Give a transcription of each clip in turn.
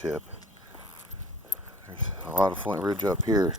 tip. There's a lot of flint ridge up here.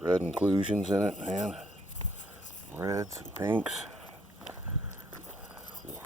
Red inclusions in it, man. Reds and pinks.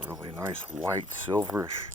Really nice white, silverish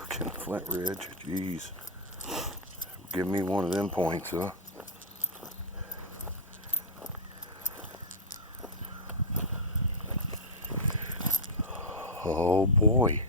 looking flint ridge. Jeez. Give me one of them points, huh? Oh boy.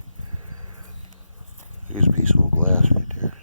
There's a piece of old glass right there.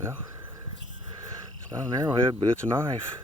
Well, it's not an arrowhead, but it's a knife.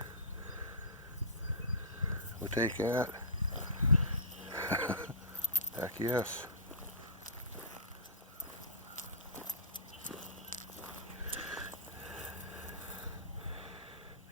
We'll take that. Heck yes.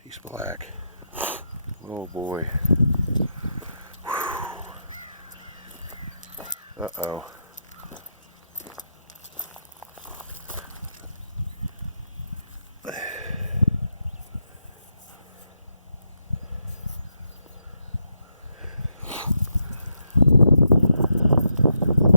Piece black. Oh boy. Uh-oh.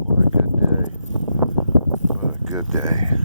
What a good day. What a good day.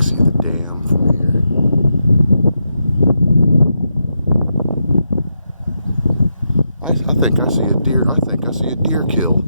See the dam from here. I think I see a deer. I think I see a deer kill.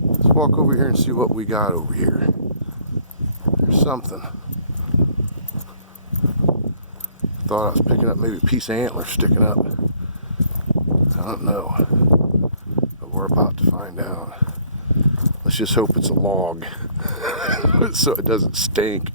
Let's walk over here and see what we got over here. There's something. Thought I was picking up maybe a piece of antler sticking up. I don't know. But we're about to find out. Let's just hope it's a log. So it doesn't stink.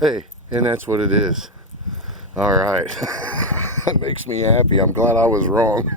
Hey, and that's what it is. All right. That makes me happy. I'm glad I was wrong.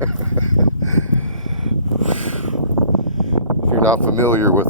If you're not familiar with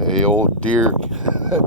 a old deer,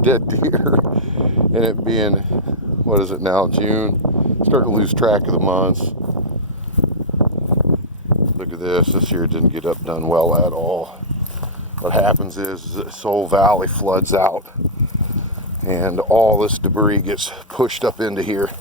dead deer, and it being, what is it now, June? Starting to lose track of the months. Look at this. This year didn't get up done well at all. What happens is this whole valley floods out and all this debris gets pushed up into here.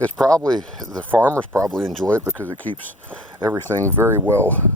It's probably, the farmers probably enjoy it because it keeps everything very well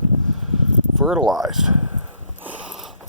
fertilized.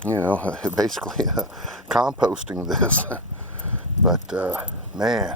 You know, basically composting this. But man,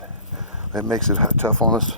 it makes it tough on us.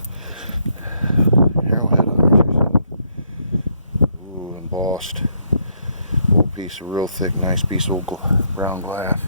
Arrowhead on there. Ooh, embossed. Old piece of real thick, nice piece of old brown glass.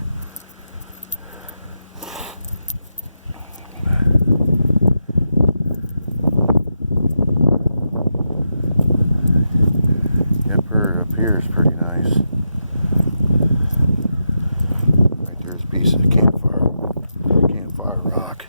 Yep, up here is pretty nice. Right there's a piece of campfire rock.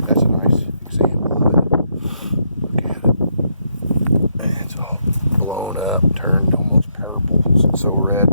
That's a nice example of it. Look at it. And it's all blown up, turned almost purple. It's so red.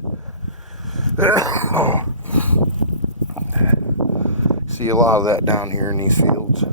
See a lot of that down here in these fields.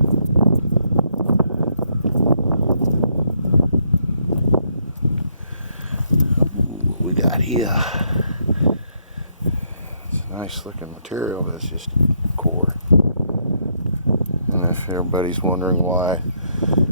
What we got here? It's a nice looking material, but it's just core. And if everybody's wondering why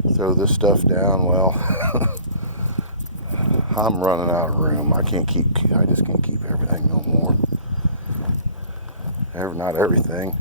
I throw this stuff down, well, I'm running out of room. I just can't keep everything no more. Not everything.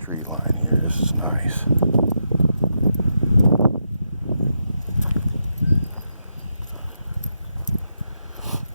Tree line here, this is nice.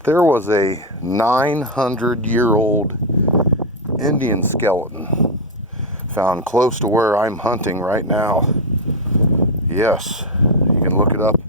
There was a 900-year-old Indian skeleton found close to where I'm hunting right now. Yes, you can look it up.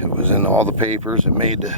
It was in all the papers. It made the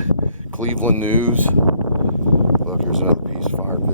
Cleveland News. Look, here's another piece of fire pit.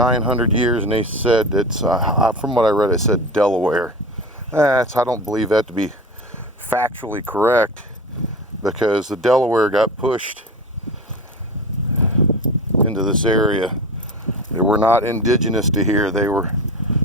900 years, and they said it's, from what I read, it said Delaware. I don't believe that to be factually correct, because the Delaware got pushed into this area. They were not indigenous to here. They were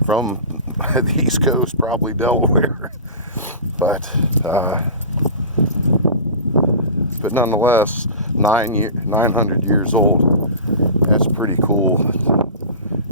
from the East Coast, probably Delaware. But nonetheless, 900 years old. That's pretty cool,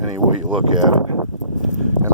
any way you look at it. And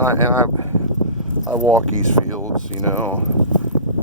I walk these fields, you know,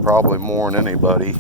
probably more than anybody.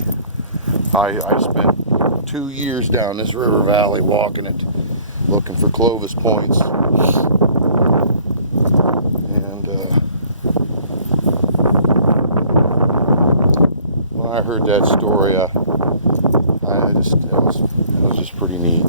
I spent 2 years down this river valley walking it, looking for Clovis points. And when I heard that story, it was just pretty neat.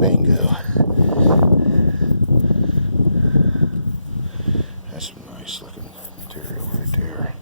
Bingo. That's some nice looking material right there.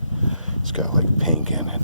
It's got like pink in it.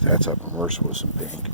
That's up immersed with some pink.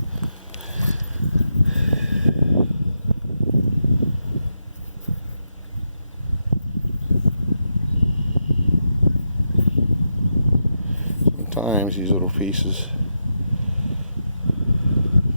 Sometimes these little pieces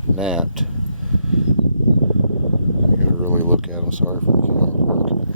napped. Really look at them. Sorry for the camera work.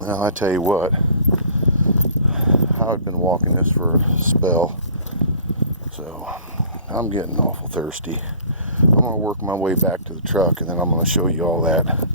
Well, I tell you what, I've been walking this for a spell, so I'm getting awful thirsty. I'm going to work my way back to the truck, and then I'm going to show you all that.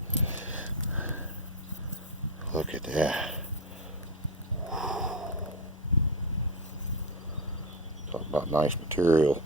Look at that. Talk about nice material.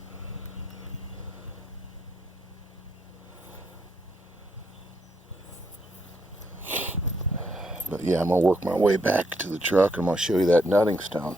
But yeah, I'm going to work my way back to the truck, and I'm going to show you that nutting stone.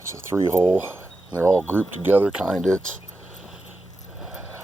It's a 3-hole, and they're all grouped together, kinda.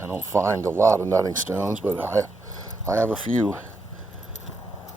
I don't find a lot of nutting stones, but I have a few.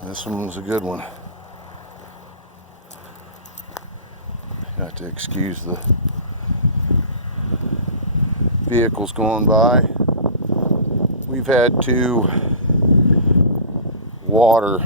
This one's a good one. Got to excuse the vehicles going by. We've had 2 water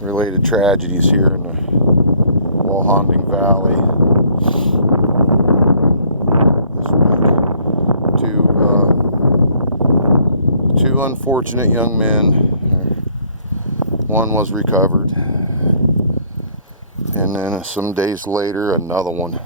related tragedies here in the Walhonding Valley this week. 2 unfortunate young men. One was recovered, and then some days later another one.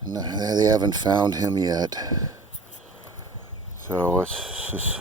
And they haven't found him yet. So it's just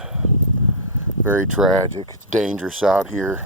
very tragic. It's dangerous out here.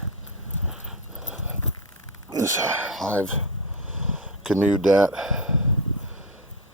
I've canoed that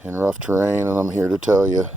in rough terrain, and I'm here to tell you,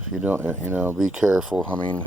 if you don't, be careful. I mean,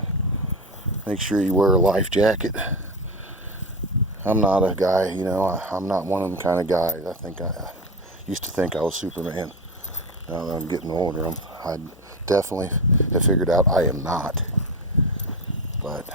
make sure you wear a life jacket. I'm not a guy, I'm not one of them kind of guys. I used to think I was Superman. Now that I'm getting older, I definitely have figured out I am not. But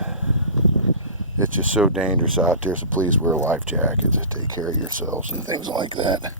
it's just so dangerous out there, so please wear a life jacket to take care of yourselves and things like that.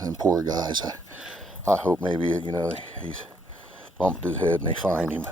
And poor guys, I hope maybe, he's bumped his head and they find him.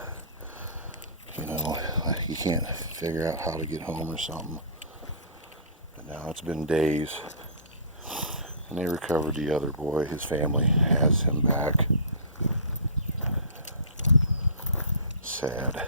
He can't figure out how to get home or something. But now it's been days. And they recovered the other boy. His family has him back. Sad.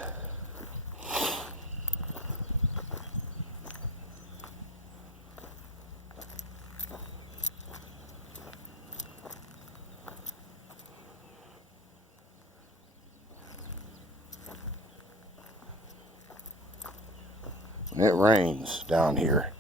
When it rains down here,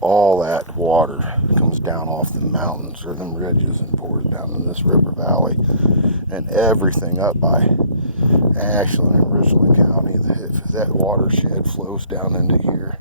all that water comes down off the mountains or them ridges and pours down in this river valley, and everything up by Ashland and Richland County, that watershed flows down into here.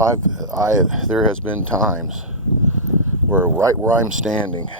there has been times where right where I'm standing,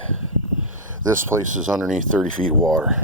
this place is underneath 30 feet of water.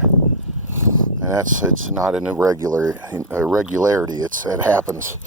And it's not an irregularity. It happens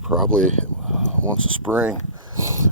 probably once a spring.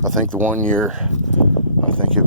I think the one year, I think it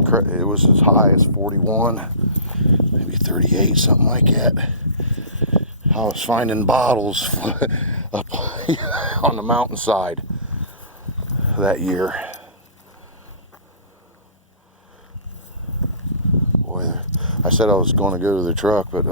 was as high as 41, maybe 38, something like that. I was finding bottles up on the mountainside that year. Boy, I said I was going to go to the truck, but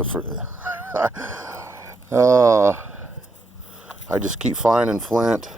I just keep finding flint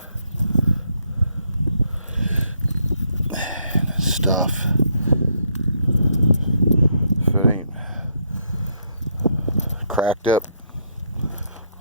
stuff. If it ain't cracked up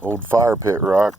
old fire pit rock,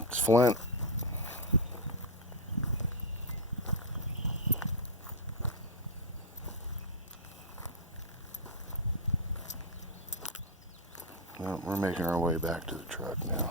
it's flint. Well, we're making our way back to the truck now.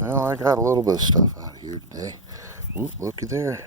Well, I got a little bit of stuff out of here today. Oop, looky there.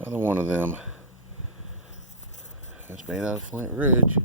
Another one of them. It's made out of Flint Ridge.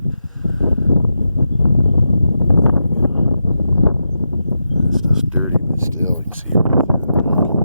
This stuff's dirty, but still, you can see it right through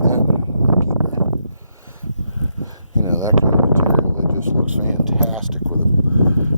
it. You know, that kind of material, it just looks fantastic with a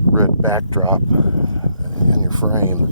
red backdrop in your frame.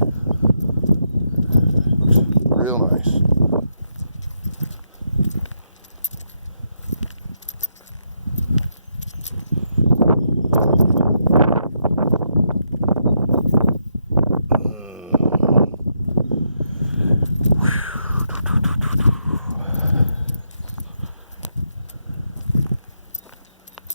Looks real nice.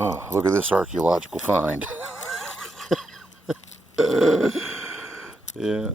Oh, look at this archaeological find. Yeah.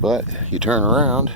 But you turn around,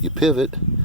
you pivot, and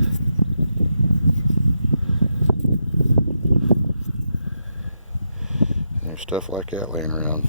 there's stuff like that laying around.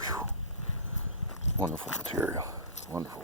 Whew. Wonderful material. Wonderful.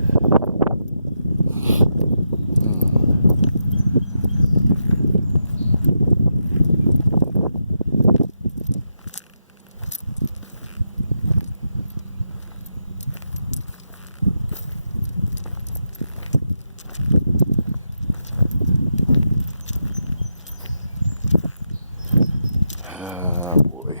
Boy.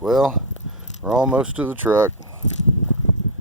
Well, we're almost to the truck.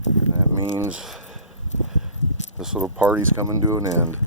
That means this little party's coming to an end.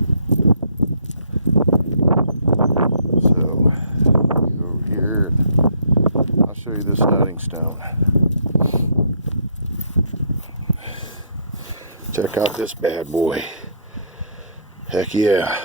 So, get over here and I'll show you this nutting stone. Check out this bad boy. Heck yeah.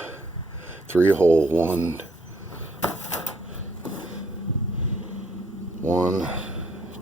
3-hole, 1,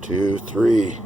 2, 3.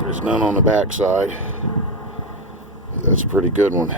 There's none on the back side. That's a pretty good one.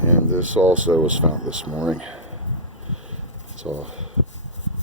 And this also was found this morning. It's all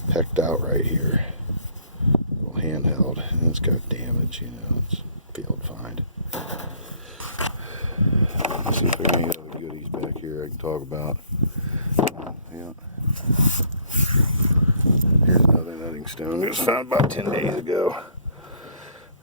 pecked out right here. A little handheld. And it's got damage, you know. It's a field find. Let's see if there are any other goodies back here I can talk about. Yeah. Here's another nutting stone. It was found about 10 days ago.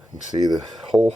You can see the hole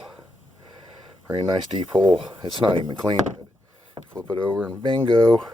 Very nice deep hole. It's not even clean. Flip it over and bingo.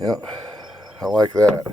Yep, I like that.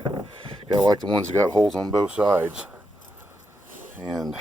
Gotta like the ones that got holes on both sides. And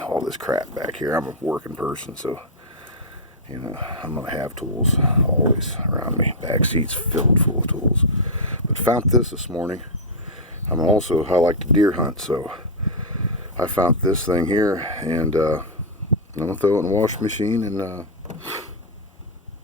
all this crap back here. I'm a working person, so you know I'm gonna have tools always around me. Back seat's filled full of tools. But found this morning. I like to deer hunt, so I found this thing here, and I'm gonna throw it in the washing machine, and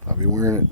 I'll be wearing it.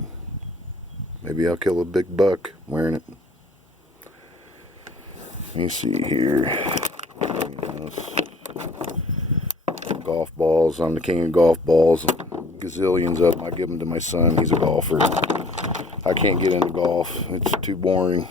Maybe I'll kill a big buck wearing it. Let me see here. Golf balls. I'm the king of golf balls. Gazillions of them. I give them to my son. He's a golfer. I can't get into golf. It's too boring.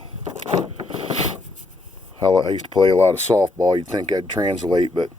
I used to play a lot of softball. You'd think I'd translate, but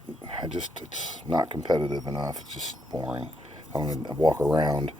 it's not competitive enough. It's just boring. I want to walk around.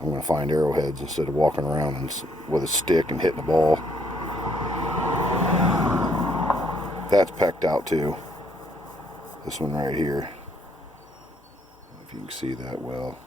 I'm going to find arrowheads instead of walking around with a stick and hitting the ball. That's pecked out too. This one right here. If you can see that well.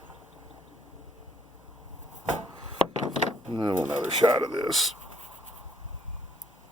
And then another shot of this.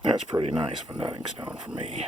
That's pretty nice, but nothing stone for me.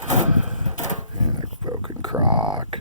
And a broken crock.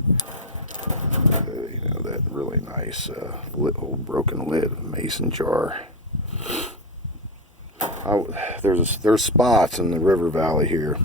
You know, that really nice old broken lid of a mason jar. There's spots in the river valley here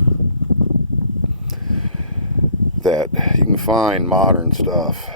that you can find modern stuff,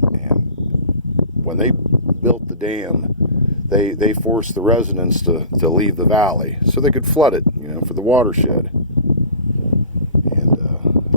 and when they built the dam, they forced the residents to leave the valley so they could flood it, you know, for the watershed. And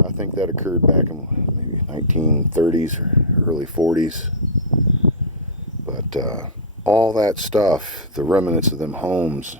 I think that occurred back in maybe 1930s or early 40s. But all that stuff, the remnants of them homes,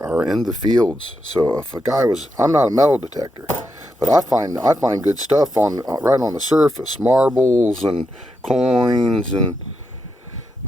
are in the fields. So if a guy I'm not a metal detector, but I find good stuff right on the surface, marbles and coins, and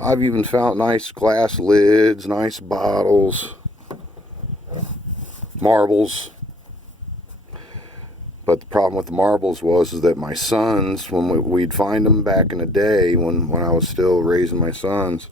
I've even found nice glass lids, nice bottles, marbles. But the problem with the marbles is that my sons, when we'd find them back in the day, when I was still raising my sons,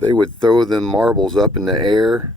they would throw them marbles up in the air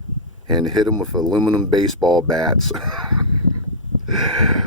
and hit them with aluminum baseball bats.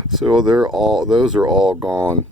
So those are all gone.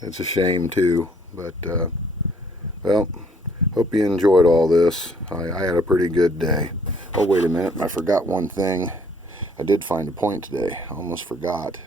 It's a shame too, but well, hope you enjoyed all this. I had a pretty good day. Oh, wait a minute, I forgot one thing. I did find a point today. I almost forgot.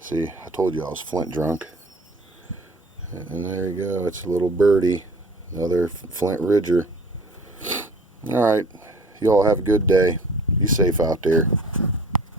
See, I told you I was flint drunk. And there you go, it's a little birdie. Another flint ridger. Alright, you all have a good day. Be safe out there.